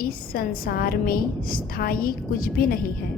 इस संसार में स्थायी कुछ भी नहीं है।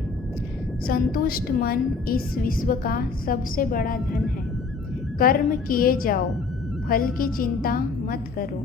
संतुष्ट मन इस विश्व का सबसे बड़ा धन है। कर्म किए जाओ, फल की चिंता मत करो।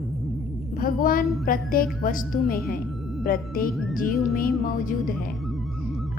भगवान प्रत्येक वस्तु में है, प्रत्येक जीव में मौजूद है।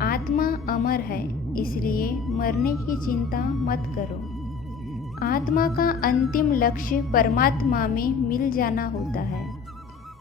आत्मा अमर है, इसलिए मरने की चिंता मत करो। आत्मा का अंतिम लक्ष्य परमात्मा में मिल जाना होता है।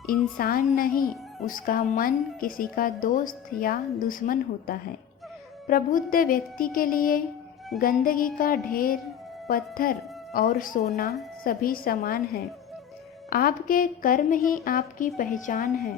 इंसान नहीं, उसका मन किसी का दोस्त या दुश्मन होता है। प्रबुद्ध व्यक्ति के लिए गंदगी का ढेर, पत्थर और सोना सभी समान है। आपके कर्म ही आपकी पहचान है,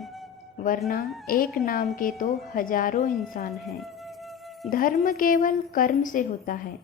वरना एक नाम के तो हजारों इंसान हैं। धर्म केवल कर्म से होता है।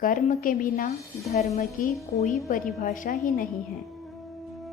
कर्म के बिना धर्म की कोई परिभाषा ही नहीं है।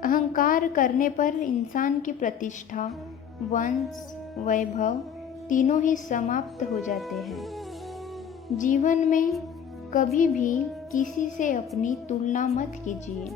अहंकार करने पर इंसान की प्रतिष्ठा, वंश, वैभव तीनों ही समाप्त हो जाते हैं। जीवन में कभी भी किसी से अपनी तुलना मत कीजिए।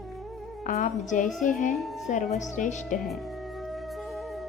आप जैसे हैं सर्वश्रेष्ठ हैं।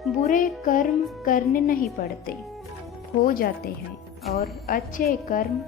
बुरे कर्म करने नहीं पड़ते, हो जाते हैं, और अच्छे कर्म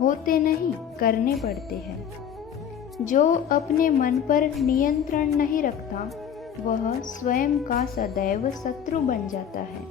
होते नहीं, करने पड़ते हैं। जो अपने मन पर नियंत्रण नहीं रखता, वह स्वयं का सदैव शत्रु बन जाता है।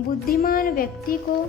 बुद्धिमान व्यक्ति को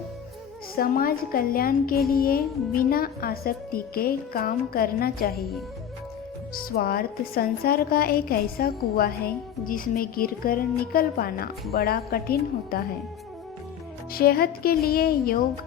समाज कल्याण के लिए बिना आसक्ति के काम करना चाहिए। स्वार्थ संसार का एक ऐसा कुआं है जिसमें गिरकर निकल पाना बड़ा कठिन होता है। सेहत के लिए योग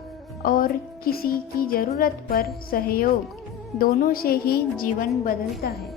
और किसी की ज़रूरत पर सहयोग, दोनों से ही जीवन बदलता है।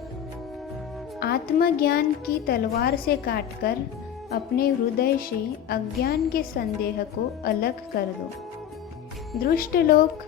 आत्मज्ञान की तलवार से काटकर अपने हृदय से अज्ञान के संदेह को अलग कर दो। दुष्ट लोग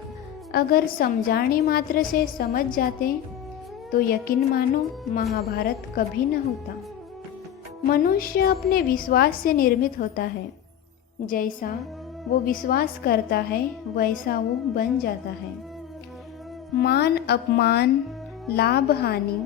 अगर समझाने मात्र से समझ जाते तो यकीन मानो महाभारत कभी न होता। मनुष्य अपने विश्वास से निर्मित होता है। जैसा वो विश्वास करता है वैसा वो बन जाता है। मान अपमान, लाभ हानि,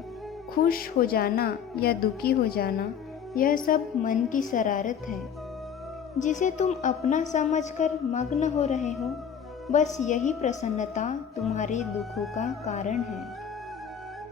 खुश हो जाना या दुखी हो जाना, यह सब मन की शरारत है जिसे तुम अपना समझकर मग्न हो रहे हो। बस यही प्रसन्नता तुम्हारे दुखों का कारण है।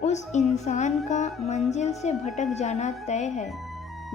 उस इंसान का मंजिल से भटक जाना तय है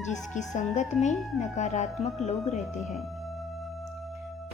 जिसकी संगत में नकारात्मक लोग रहते हैं।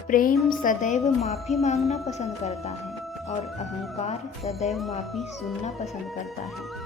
प्रेम सदैव माफ़ी मांगना पसंद करता है और अहंकार सदैव माफ़ी सुनना पसंद करता है।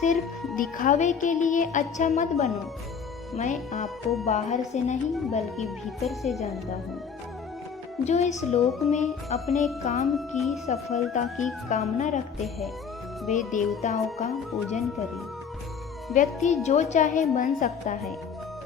सिर्फ दिखावे के लिए अच्छा मत बनो। मैं आपको बाहर से नहीं बल्कि भीतर से जानता हूँ। जो इस लोक में अपने काम की सफलता की कामना रखते हैं, वे देवताओं का पूजन करें। व्यक्ति जो चाहे बन सकता है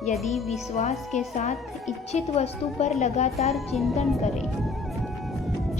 यदि विश्वास के साथ इच्छित वस्तु पर लगातार चिंतन करे।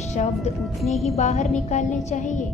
शब्द उतने ही बाहर निकालने चाहिए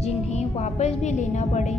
जिन्हें वापस भी लेना पड़े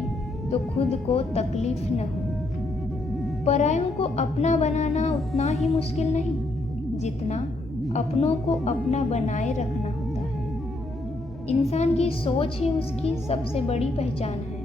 तो खुद को तकलीफ न हो। परायों को अपना बनाना उतना ही मुश्किल नहीं जितना अपनों को अपना बनाए रखना होता है। इंसान की सोच ही उसकी सबसे बड़ी पहचान है,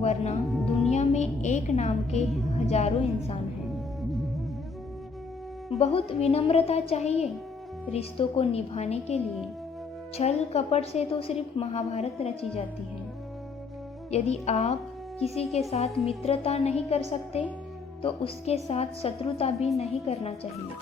वरना दुनिया में एक नाम के हजारों इंसान हैं। बहुत विनम्रता चाहिए रिश्तों को निभाने के लिए। छल कपट से तो सिर्फ महाभारत रची जाती है। यदि आप किसी के साथ मित्रता नहीं कर सकते तो उसके साथ शत्रुता भी नहीं करना चाहिए।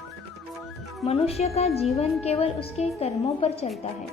मनुष्य का जीवन केवल उसके कर्मों पर चलता है।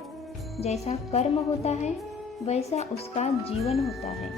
जैसा कर्म होता है वैसा उसका जीवन होता है।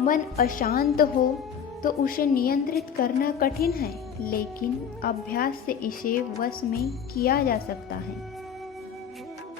मन अशांत हो तो उसे नियंत्रित करना कठिन है, लेकिन अभ्यास से इसे वश में किया जा सकता है।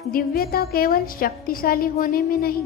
दिव्यता केवल शक्तिशाली होने में नहीं,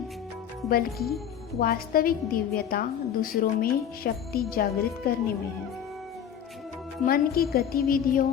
बल्कि वास्तविक दिव्यता दूसरों में शक्ति जागृत करने में है। मन की गतिविधियों,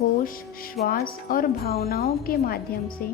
होश, श्वास और भावनाओं के माध्यम से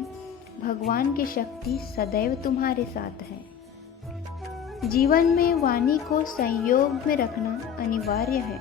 भगवान की शक्ति सदैव तुम्हारे साथ है। जीवन में वाणी को संयोग में रखना अनिवार्य है,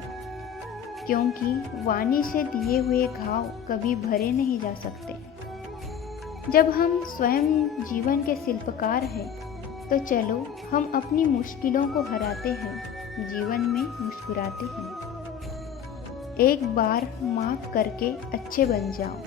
क्योंकि वाणी से दिए हुए घाव कभी भरे नहीं जा सकते। जब हम स्वयं जीवन के शिल्पकार हैं तो चलो हम अपनी मुश्किलों को हराते हैं, जीवन में मुस्कुराते हैं। एक बार माफ़ करके अच्छे बन जाओ,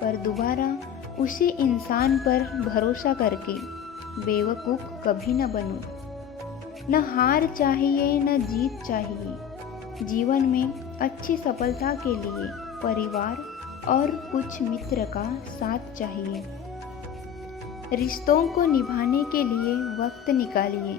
पर दोबारा उसी इंसान पर भरोसा करके बेवकूफ़ कभी न बनो। न हार चाहिए न जीत चाहिए, जीवन में अच्छी सफलता के लिए परिवार और कुछ मित्र का साथ चाहिए। रिश्तों को निभाने के लिए वक्त निकालिए,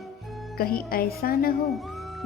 कहीं ऐसा न हो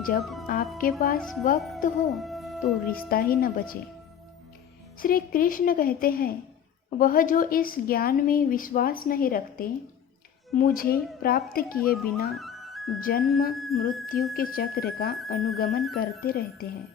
जब आपके पास वक्त हो तो रिश्ता ही न बचे। श्री कृष्ण कहते हैं, वह जो इस ज्ञान में विश्वास नहीं रखते, मुझे प्राप्त किए बिना जन्म मृत्यु के चक्र का अनुगमन करते रहते हैं।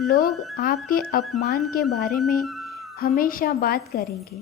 लोग आपके अपमान के बारे में हमेशा बात करेंगे।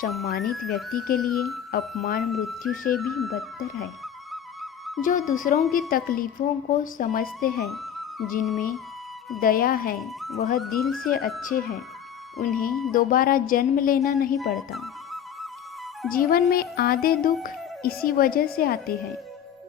सम्मानित व्यक्ति के लिए अपमान मृत्यु से भी बदतर है। जो दूसरों की तकलीफ़ों को समझते हैं, जिनमें दया है, वह दिल से अच्छे हैं, उन्हें दोबारा जन्म लेना नहीं पड़ता। जीवन में आधे दुख इसी वजह से आते हैं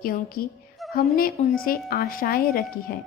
क्योंकि हमने उनसे आशाएं रखी हैं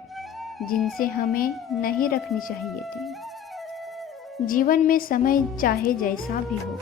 जिनसे हमें नहीं रखनी चाहिए थी। जीवन में समय चाहे जैसा भी हो,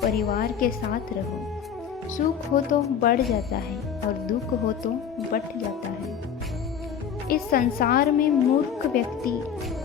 परिवार के साथ रहो। सुख हो तो बढ़ जाता है और दुख हो तो बट जाता है। इस संसार में मूर्ख व्यक्ति,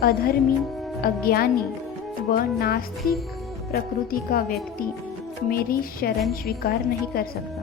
अधर्मी, अज्ञानी व नास्तिक प्रकृति का व्यक्ति मेरी शरण स्वीकार नहीं कर सकता।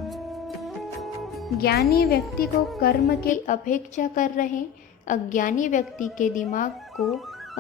ज्ञानी व्यक्ति को कर्म की अपेक्षा कर रहे अज्ञानी व्यक्ति के दिमाग को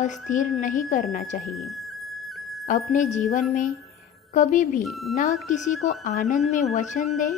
अस्थिर नहीं करना चाहिए। अपने जीवन में कभी भी ना किसी को आनंद में वचन दे,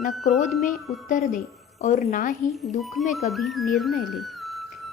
न क्रोध में उत्तर दे और ना ही दुख में कभी निर्णय ले।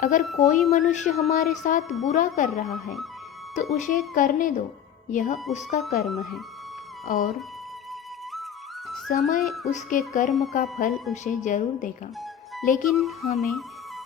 अगर कोई मनुष्य हमारे साथ बुरा कर रहा है तो उसे करने दो, यह उसका कर्म है और समय उसके कर्म का फल उसे जरूर देगा। लेकिन हमें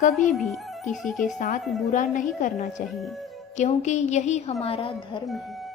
कभी भी किसी के साथ बुरा नहीं करना चाहिए क्योंकि यही हमारा धर्म है।